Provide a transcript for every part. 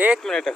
एक मिनट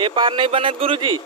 ये पार नहीं बनत गुरुजी।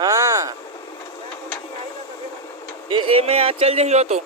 हाँ ये में आज चल जाइयो तो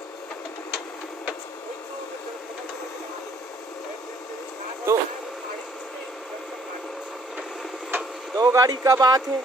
गाड़ी का बात है।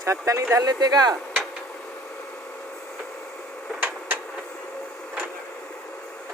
छत्ता नहीं धर लेते का?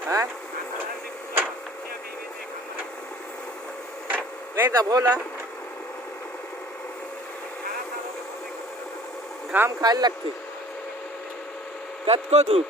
हाँ? नहीं तब बोला घाम खाए लगती कत को धूप।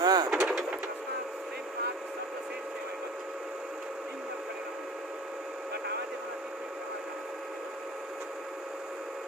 हाँ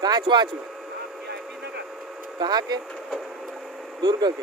कांच वाच में कहाँ के दुर्ग के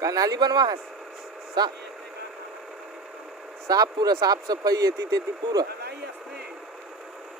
का नाली बनवा है साफ पूरा साफ सफाई एती तेती पूरा।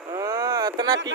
हाँ इतना की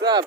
सब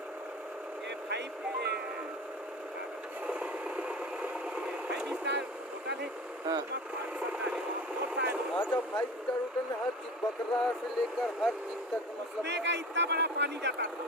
हाँ जब 5 मीटर ऊपर में हर चीज बकरा से लेकर हर चीज तक मतलब इतना बड़ा पानी जाता था।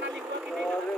नाली हुआ कि नहीं? अरे